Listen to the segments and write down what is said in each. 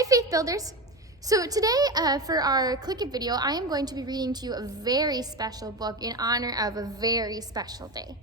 Hi, Faith Builders. So today, for our Click It video, I am going to be reading to you a very special book in honor of a very special day.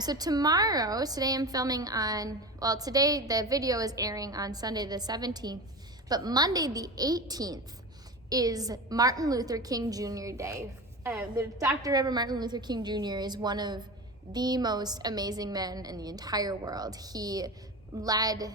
Today I'm filming on, today the video is airing on Sunday the 17th, but Monday the 18th is Martin Luther King Jr. Day. Dr. Reverend Martin Luther King Jr. is one of the most amazing men in the entire world. He led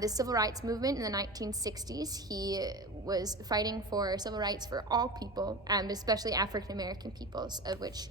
the civil rights movement in the 1960s. He was fighting for civil rights for all people, especially African American peoples, of which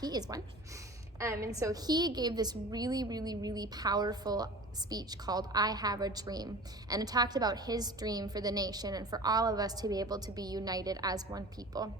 he is one. And so he gave this really powerful speech called I Have a Dream. And it talked about his dream for the nation and for all of us to be able to be united as one people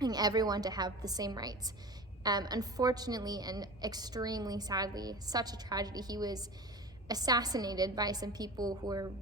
and everyone to have the same rights. Unfortunately and extremely sadly, such a tragedy, he was assassinated by some people who were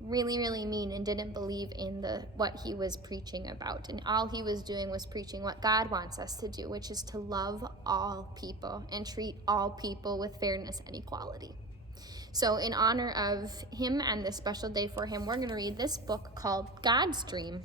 really mean and didn't believe in what he was preaching about. And all he was doing was preaching what God wants us to do, which is to love all people and treat all people with fairness and equality. So in honor of him and this special day for him, we're going to read this book called God's Dream,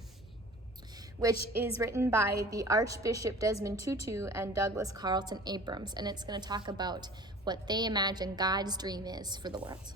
which is written by the Archbishop Desmond Tutu and Douglas Carlton Abrams, and it's going to talk about what they imagine God's dream is for the world.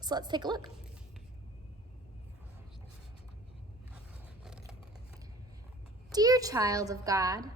So let's take a look. Dear child of God,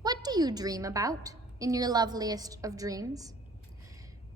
what do you dream about in your loveliest of dreams?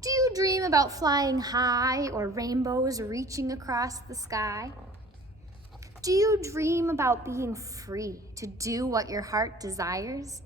Do you dream about flying high or rainbows reaching across the sky? Do you dream about being free to do what your heart desires?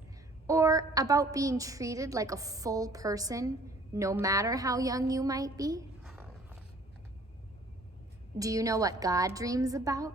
Or about being treated like a full person, no matter how young you might be? Do you know what God dreams about?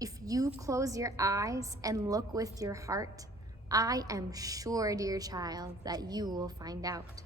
If you close your eyes and look with your heart, I am sure, dear child, that you will find out.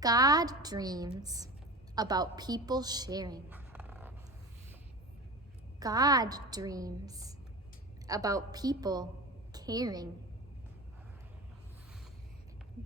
God dreams about people sharing. God dreams about people caring.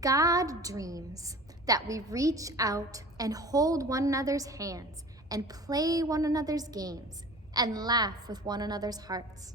God dreams that we reach out and hold one another's hands and play one another's games and laugh with one another's hearts.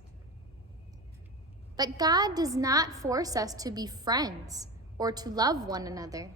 But God does not force us to be friends or to love one another.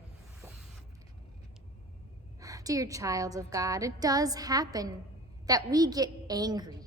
Dear child of God, it does happen that we get angry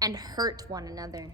and hurt one another.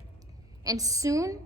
And soon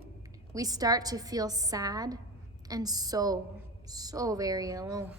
we start to feel sad and so very alone.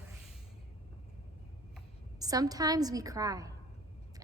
Sometimes we cry,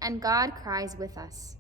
and God cries with us.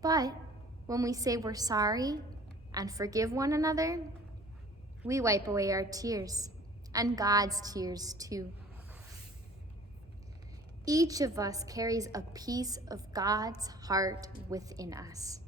But when we say we're sorry and forgive one another, we wipe away our tears, and God's tears too. Each of us carries a piece of God's heart within us.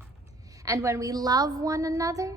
And when we love one another,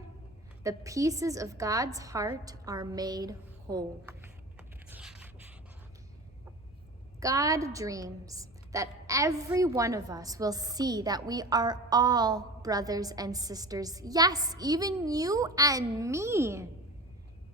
the pieces of God's heart are made whole. God dreams that every one of us will see that we are all brothers and sisters. Yes, even you and me.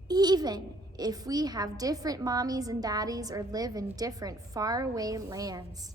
Even if we have different mommies and daddies or live in different faraway lands.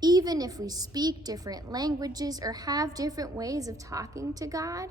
Even if we speak different languages or have different ways of talking to God.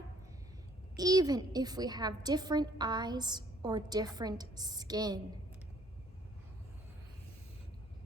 Even if we have different eyes or different skin.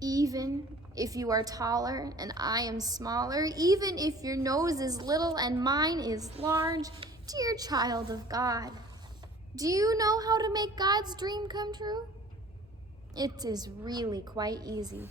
Even if you are taller and I am smaller, even if your nose is little and mine is large, dear child of God, do you know how to make God's dream come true? It is really quite easy.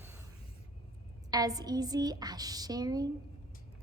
As easy as sharing,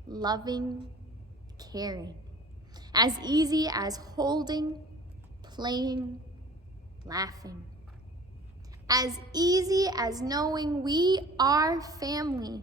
loving, caring. As easy as holding, playing, laughing. As easy as knowing we are family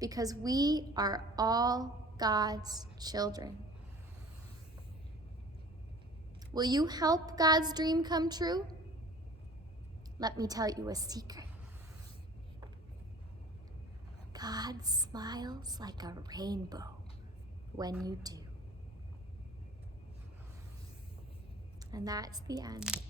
because we are all God's children. Will you help God's dream come true? Let me tell you a secret. God smiles like a rainbow when you do. And that's the end.